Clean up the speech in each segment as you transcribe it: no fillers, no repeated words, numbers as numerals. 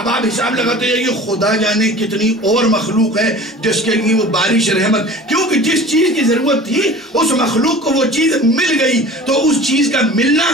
اب آپ حساب لگاتے جائیے خدا جانے کتنی اور مخلوق ہے جس کے لیے وہ بارش رحمت، کیونکہ جس چیز کی ضرورت تھی اس مخلوق کو وہ چیز مل گئی تو اس چیز کا ملنا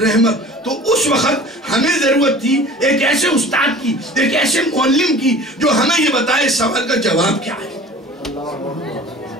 رحمت۔ تو اس وقت ہمیں ضرورت تھی ایک ایسے استاد کی، ایک ایسے معلم کی جو ہمیں یہ بتائے سوال کا جواب کیا ہے۔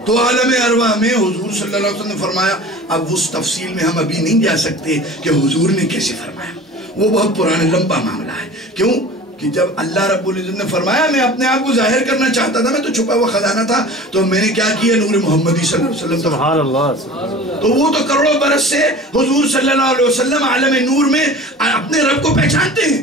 تو عالم ارواح میں حضور صلی اللہ علیہ وسلم نے فرمایا، اب اس تفصیل میں ہم ابھی نہیں جا سکتے کہ حضور نے کیسے فرمایا، وہ بہت پرانا لمبا معاملہ ہے۔ کیوں کہ جب اللہ رب العزت نے فرمایا میں اپنے آپ کو ظاہر کرنا چاہتا تھا، میں تو چھپا ہوا خزانہ تھا، تو میں نے کیا کیا، نور محمدی صلی اللہ علیہ وسلم، سبحان اللہ، تو وہ تو کروڑوں برس سے حضور صلی اللہ علیہ وسلم عالم نور میں اپنے رب کو پہچانتے ہیں،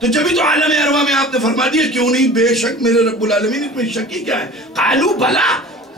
تو جبھی تو عالم ارواح میں آپ نے فرما دیا کیوں نہیں، بے شک میرے رب العالمین، اس میں شک ہی کیا ہے، قالوا بلا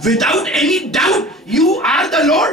without any doubt you are the Lord۔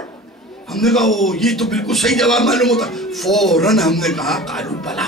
ہم نے کہا یہ تو بالکل صحیح جواب معلوم ہوتا، فوراً ہم نے کہا قالوا بلا،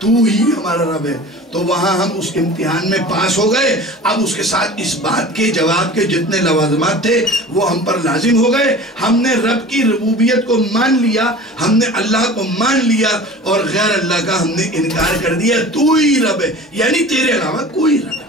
تو ہی ہمارا رب ہے۔ تو وہاں ہم اس امتحان میں پاس ہو گئے، اب اس کے ساتھ اس بات کے جواب کے جتنے لوازمات تھے وہ ہم پر لازم ہو گئے۔ ہم نے رب کی ربوبیت کو مان لیا، ہم نے اللہ کو مان لیا، اور غیر اللہ کا ہم نے انکار کر دیا، تو ہی رب ہے، یعنی تیرے علاوہ کوئی رب نہیں۔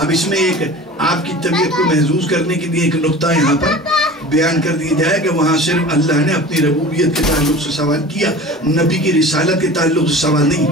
اب اس میں ایک آپ کی طبیعت کو محظوظ کرنے کے لیے ایک نقطہ یہاں پر بیان کر دیا جائے کہ وہاں صرف اللہ نے اپنی ربوبیت کے تعلق سے سوال کیا، نبی کی رسالت کے تعلق سے سوال نہیں،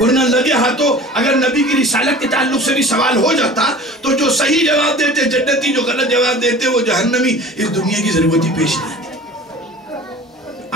ورنہ لگے ہاتھوں اگر نبی کی رسالت کے تعلق سے بھی سوال ہو جاتا تو جو صحیح جواب دیتے جنتی، جو غلط جواب دیتے وہ جہنمی، اس دنیا کی ضرورت ہی پیش نہیں آتی۔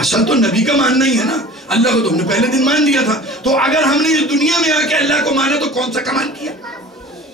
اصل تو نبی کا ماننا ہی ہے نا، اللہ کو تو ہم نے پہلے دن مان لیا تھا، تو اگر ہم نے اس دنیا میں آ کے اللہ کو مانا تو کون سا کمال کیا؟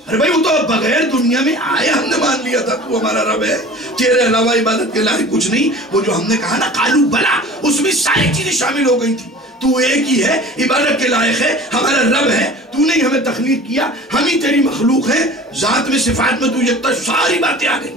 ارے بھائی وہ تو بغیر دنیا میں آئے ہم نے مان لیا تھا تو ہمارا رب ہے، تیرے علاوہ عبادت کے لائق کچھ نہیں۔ وہ جو ہم نے کہا نا قالوا بلا، اس میں ساری چیزیں شامل ہو گئی تھی، تو ایک ہی ہے، عبادت کے لائق ہے، ہمارا رب ہے، تو نے ہمیں تخلیق کیا، ہم ہی تیری مخلوق ہیں، ذات میں صفات میں تو یکتا، ساری باتیں آ گئی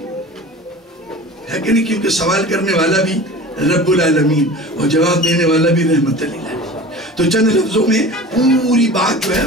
ہے کہ نہیں، کیونکہ سوال کرنے والا بھی رب العالمین اور جواب دینے والا بھی رحمت للعالمین۔ تو چند لفظوں میں پوری بات جو ہے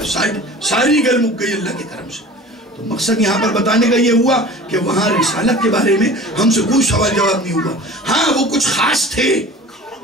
ساری گل مک گئی اللہ کی طرف سے۔ تو مقصد یہاں پر بتانے کا یہ ہوا کہ وہاں رسالت کے بارے میں ہم سے کوئی سوال جواب نہیں ہوا، ہاں وہ کچھ خاص تھے،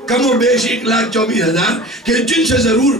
کم و بیش 1,24,000 کہ جن سے ضرور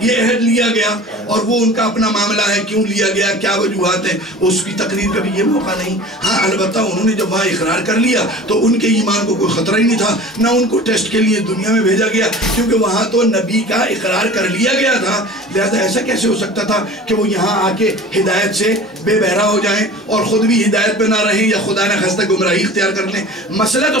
یہ عہد لیا گیا، اور وہ ان کا اپنا معاملہ ہے، کیوں لیا گیا، کیا وجوہات ہیں، اس کی تقریر کا بھی یہ موقع نہیں۔ ہاں البتہ انہوں نے جب وہاں اقرار کر لیا تو ان کے ایمان کو کوئی خطرہ ہی نہیں تھا، نہ ان کو ٹیسٹ کے لیے دنیا میں بھیجا گیا، کیونکہ وہاں تو نبی کا اقرار کر لیا گیا تھا، لہذا ایسا کیسے ہو سکتا تھا کہ وہ یہاں آ کے ہدایت سے بے بہرا ہو جائیں اور خود بھی ہدایت پہ نہ رہیں، یا خدا نہ خواستہ گمراہی اختیار کر لیں۔ مسئلہ تو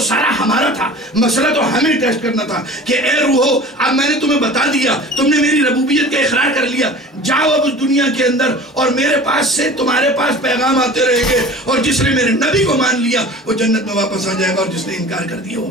سارا ہمارا تھا، مسئلہ تو ہمیں ٹیسٹ کرنا تھا کہ اے روحو، اب میں نے تمہیں بتا دیا، تم نے میری ربوبیت کا اقرار کر لیا، جاؤ اب اس دنیا کے اندر، اور میرے پاس سے تمہارے پاس پیغام آتے رہے گے، اور جس نے میرے نبی کو مان لیا وہ جنت میں واپس آ جائے گا، اور جس نے انکار کر دیا وہ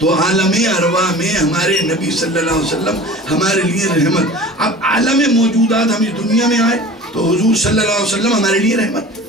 تو عالم ارواح میں ہمارے نبی صلی اللہ علیہ وسلم ہمارے لیے رحمت۔ اب عالم موجودات ہم اس دنیا میں آئے تو حضور صلی اللہ علیہ وسلم ہمارے لیے رحمت۔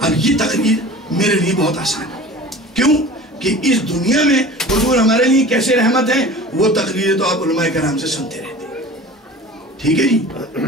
اب یہ تقریر میرے لیے بہت آسان ہے، کیوں کہ اس دنیا میں حضور ہمارے لیے کیسے رحمت ہیں، وہ تقریریں تو آپ علماء کرام سے سنتے رہتے ہیں، ٹھیک ہے جی۔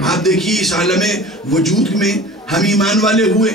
آپ دیکھیے اس عالم وجود میں ہم ایمان والے ہوئے،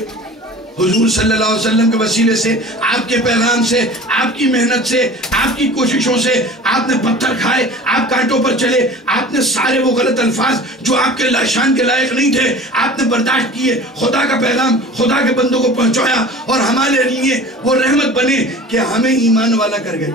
حضور صلی اللہ علیہ وسلم کے وسیلے سے، آپ کے پیغام سے، آپ کی محنت سے، آپ کی کوششوں سے، آپ نے پتھر کھائے، آپ کانٹوں پر چلے، آپ نے سارے وہ غلط الفاظ جو آپ کے شان کے لائق نہیں تھے آپ نے برداشت کیے، خدا کا پیغام خدا کے بندوں کو پہنچایا، اور ہمارے لیے وہ رحمت بنے کہ ہمیں ایمان والا کر گئے۔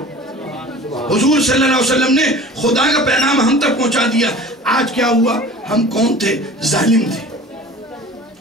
حضور صلی اللہ علیہ وسلم نے خدا کا پیغام ہم تک پہنچا دیا۔ آج کیا ہوا، ہم کون تھے، ظالم تھے،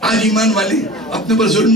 آج ایمان والے اپنے پر ظلم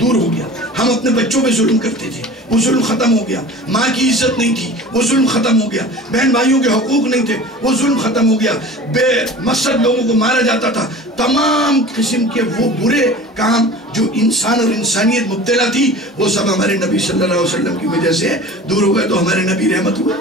دور ہو گیا، ہم اپنے بچوں پہ ظلم کرتے تھے، وہ ظلم ختم ہو گیا، ماں کی عزت نہیں تھی، وہ ظلم ختم ہو گیا، بہن بھائیوں کے حقوق نہیں تھے، وہ ظلم ختم ہو گیا، بے مقصد لوگوں کو مارا جاتا تھا، تمام قسم کے وہ برے کام جو انسان اور انسانیت مبتلا تھی وہ سب ہمارے نبی صلی اللہ علیہ وسلم کی وجہ سے دور ہو گئے، تو ہمارے نبی رحمت ہوئے۔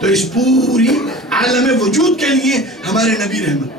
تو اس پوری عالم وجود کے لیے ہمارے نبی رحمت۔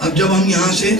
اب جب ہم یہاں سے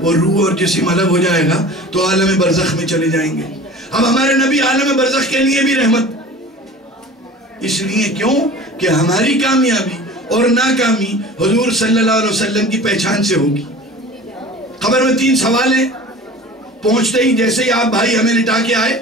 وہ روح اور جسم الگ ہو جائے گا تو عالم برزخ میں چلے جائیں گے۔ اب ہمارے نبی عالم برزخ کے لیے بھی رحمت، اس لیے کیوں کہ ہماری کامیابی اور ناکامی حضور صلی اللہ علیہ وسلم کی پہچان سے ہوگی۔ قبر میں 3 سوال ہیں، پہنچتے ہی جیسے ہی آپ بھائی ہمیں لٹا کے آئے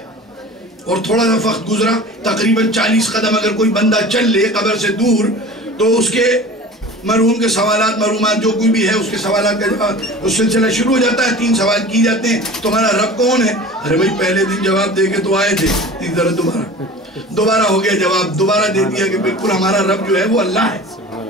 اور تھوڑا سا وقت گزرا، تقریباً 40 قدم اگر کوئی بندہ چل لے قبر سے دور تو اس کے مرحوم کے سوالات مرحومات جو کوئی بھی ہے اس کے سوالات کا جواب اس سلسلہ شروع ہو جاتا ہے. 3 سوال کی جاتے ہیں, تمہارا رب کون ہے؟ ارے بھائی پہلے دن جواب دے کے تو آئے تھے, دوبارہ ہو گیا جواب, دوبارہ دے دیا کہ بالکل ہمارا رب جو ہے وہ اللہ ہے,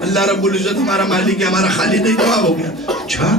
اللہ رب العزت ہمارا مالک ہے, ہمارا خالق ہے. جواب ہو گیا. اچھا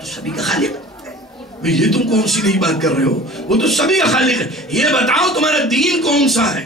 تو سبھی کا خالق, یہ تم کون سی نئی بات کر رہے ہو, وہ تو سبھی کا خالق ہے. یہ بتاؤ تمہارا دین کون سا ہے؟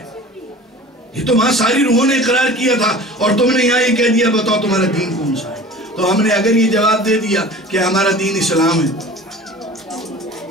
یہ تو وہاں ساری روحوں نے اقرار کیا تھا اور تم نے یہاں یہ کہہ دیا بتاؤ تمہارا دین کون سا ہے. تو ہم نے اگر یہ جواب دے دیا کہ ہمارا دین اسلام ہے,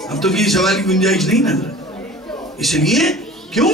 اب تو کسی سوال کی گنجائش نہیں نظر. اس لیے کیوں؟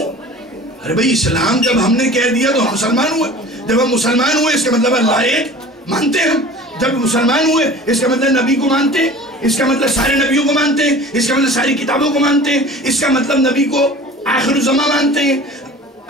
ارے بھئی اسلام جب ہم نے کہہ دیا تو ہم مسلمان ہوئے. جب ہم مسلمان ہوئے اس کا مطلب اللہ ایک مانتے ہیں. ہم جب مسلمان ہوئے اس کا مطلب نبی کو مانتے ہیں, اس کا مطلب سارے نبیوں کو مانتے ہیں, اس کا مطلب ساری کتابوں کو مانتے ہیں, اس کا مطلب نبی کو آخر الزمان مانتے ہیں,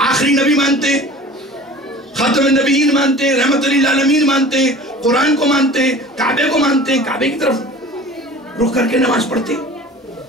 آخری نبی مانتے ہیں, خاتم النبیین مانتے ہیں, رحمت للعالمین مانتے ہیں, قرآن کو مانتے ہیں, کعبے کو مانتے ہیں, کعبے کی طرف رخ کر کے نماز پڑھتے ہیں.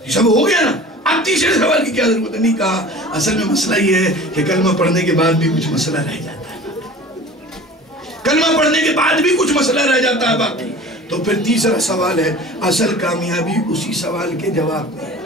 یہ سب ہو گیا نا. اب تیسرے سوال کی کیا ضرورت ہے؟ نہیں کہا اصل میں مسئلہ یہ ہے کہ کلمہ پڑھنے کے بعد بھی کچھ مسئلہ رہ جاتا ہے, کلمہ پڑھنے کے بعد بھی کچھ مسئلہ رہ جاتا ہے باقی. تو پھر تیسرا سوال ہے, اصل کامیابی اسی سوال کے جواب میں ہے,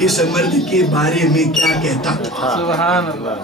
اس مرد کے بارے میں کیا کہتا تھا. سبحان اللہ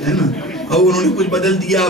ہے نا. اور انہوں نے کچھ بدل دیا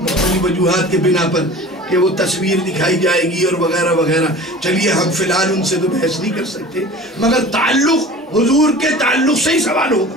مختلف وجوہات کے بنا پر کہ وہ تصویر دکھائی جائے گی اور وغیرہ وغیرہ. چلیے ہم فی الحال ان سے تو بحث نہیں کر سکتے, مگر تعلق حضور کے تعلق سے ہی سوال ہوگا.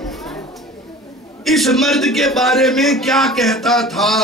اس مرد کے بارے میں کیا کہتا تھا؟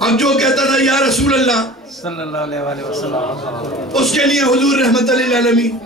اب جو کہتا تھا یا رسول اللہ صلی اللہ علیہ وسلم, اس کے لیے حضور رحمت للعالمین,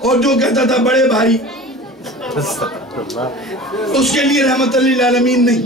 اور جو کہتا تھا بڑے بھائی اس کے لیے رحمت للعالمین نہیں,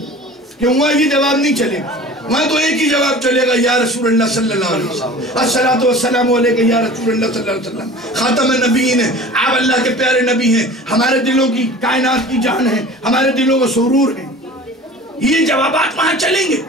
کہ وہاں یہ جواب نہیں چلے گا. وہاں تو ایک ہی جواب چلے گا یا رسول اللہ صلی اللہ علیہ وسلم, الصلاۃ والسلام علیکہ یا رسول اللہ صلی اللہ علیہ وسلم, خاتم النبیین ہیں, آپ اللہ کے پیارے نبی ہیں, ہمارے دلوں کی کائنات کی جان ہے, ہمارے دلوں کا سرور ہے. یہ جوابات وہاں چلیں گے.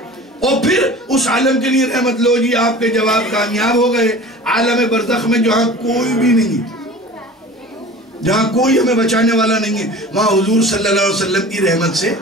اور پھر اس عالم کے لیے رحمت, لو جی آپ کے جواب کامیاب ہو گئے. عالم برزخ میں جہاں کوئی بھی نہیں ہے, جہاں کوئی ہمیں بچانے والا نہیں ہے, وہاں حضور صلی اللہ علیہ وسلم کی رحمت سے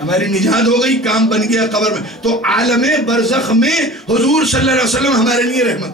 ہماری نجات ہو گئی, کام بن گیا قبر میں. تو عالم برزخ میں حضور صلی اللہ علیہ وسلم ہمارے لیے رحمت.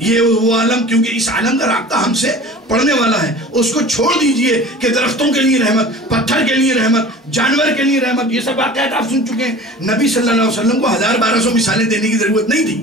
یہ وہ عالم, کیونکہ اس عالم کا رابطہ ہم سے پڑھنے والا ہے, اس کو چھوڑ دیجئے کہ درختوں کے لیے رحمت, پتھر کے لیے رحمت, جانور کے لیے رحمت, یہ سب واقعات آپ سن چکے ہیں. نبی صلی اللہ علیہ وسلم کو 1200 مثالیں دینے کی ضرورت نہیں تھی.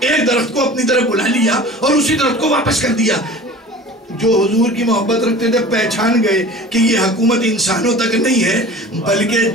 ایک درخت کو اپنی طرف بلا لیا اور اسی درخت کو واپس کر دیا. جو حضور کی محبت رکھتے تھے پہچان گئے کہ یہ حکومت انسانوں تک نہیں ہے بلکہ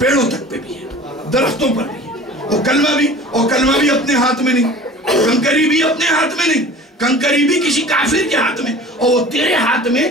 پیڑوں تک پہ بھی ہے, درختوں پر بھی ہے. اور کلمہ بھی اپنے ہاتھ میں نہیں, کنکری بھی اپنے ہاتھ میں نہیں, کنکری بھی کسی کافر کے ہاتھ میں, اور وہ تیرے ہاتھ میں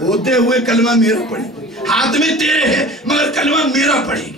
ہوتے ہوئے کلمہ میرا پڑھے گی. ہاتھ میں تیرے ہے مگر کلمہ میرا پڑھے گی.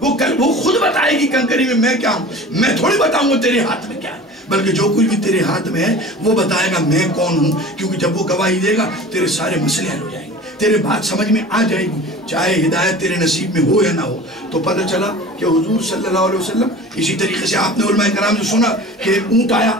وہ خود بتائے گی کنکری میں کیا ہوں, میں تھوڑی بتاؤں گا تیرے ہاتھ میں کیا ہے, بلکہ جو کچھ بھی تیرے ہاتھ میں ہے وہ بتائے گا میں کون ہوں. کیونکہ جب وہ گواہی دے گا تیرے سارے مسئلے حل ہو جائیں گے, تیرے بات سمجھ میں آ جائے گی, چاہے ہدایت تیرے نصیب میں ہو یا نہ ہو. تو پتہ چلا کہ حضور صلی اللہ علیہ وسلم, اسی طریقے سے آپ نے علماء کرام جو سنا کہ اونٹ آیا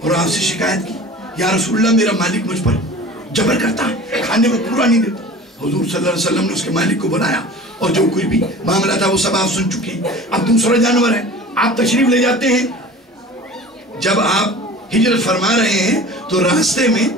اور آپ سے شکایت کی, یا رسول اللہ میرا مالک مجھ پر جبر کرتا ہے, کھانے کو پورا نہیں دیتا. حضور صلی اللہ علیہ وسلم نے اس کے مالک کو بلایا اور جو کوئی بھی معاملہ تھا وہ سب آپ سن چکے ہیں. اب دوسرا جانور ہے, آپ تشریف لے جاتے ہیں. جب آپ ہجرت فرما رہے ہیں تو راستے میں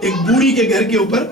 ایک بوڑھی کے گھر کے اوپر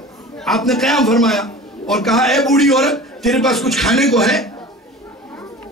آپ نے قیام فرمایا اور کہا اے بوڑھی عورت تیرے پاس کچھ کھانے کو ہے؟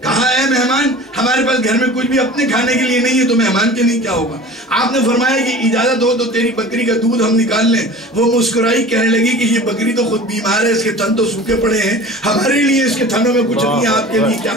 کہا اے مہمان ہمارے پاس گھر میں کچھ بھی اپنے کھانے کے لیے نہیں ہے, تو مہمان کے لیے کیا ہوگا؟ آپ نے فرمایا کہ اجازت ہو تو تیری بکری کا دودھ ہم نکال لیں. وہ مسکرائی, کہنے لگی کہ یہ بکری تو خود بیمار ہے, اس کے تھن تو سوکھے پڑے ہیں, ہمارے لیے اس کے تھنوں میں کچھ نہیں ہے, آپ کے لیے کیا؟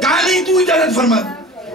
کہا نہیں تو اجازت فرما,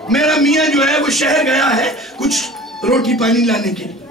میرا میاں جو ہے وہ شہر گیا ہے کچھ روٹی پانی لانے کے لیے,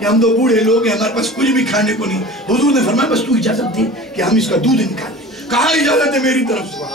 کہ ہم دو بوڑھے لوگ ہیں, ہمارے پاس کچھ بھی کھانے کو نہیں. حضور نے فرمایا بس تو اجازت دے کہ ہم اس کا دودھ نکال لیں. کہا اجازت ہے میری طرف سے,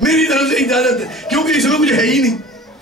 میری طرف سے اجازت ہے, کیونکہ اس میں کچھ ہے ہی نہیں.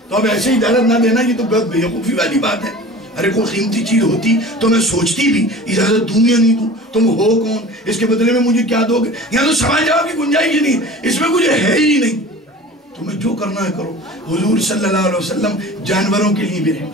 تو اب ایسے اجازت نہ دینا یہ تو بہت بیوقوفی والی بات ہے. ارے کوئی قیمتی چیز ہوتی تو میں سوچتی بھی اجازت دوں یا نہیں دوں, تم ہو کون, اس کے بدلے میں مجھے کیا دو گے. یہاں تو سوال جواب کی گنجائش ہی نہیں, اس میں کچھ ہے ہی نہیں, تمہیں جو کرنا ہے کرو. حضور صلی اللہ علیہ وسلم جانوروں کے لیے بھی رہے.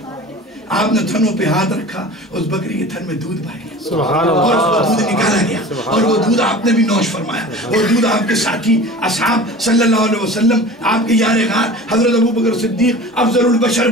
آپ نے تھنوں پہ ہاتھ رکھا، اس بکری کے تھن میں دودھ بھر گیا سبحان اللہ، اور اس کو دودھ نکالا گیا، اور وہ دودھ آپ نے بھی نوش فرمایا. وہ دودھ آپ کے ساتھی اصحاب صلی اللہ علیہ وسلم، آپ کے یار غار حضرت ابو بکر صدیق افضل البشر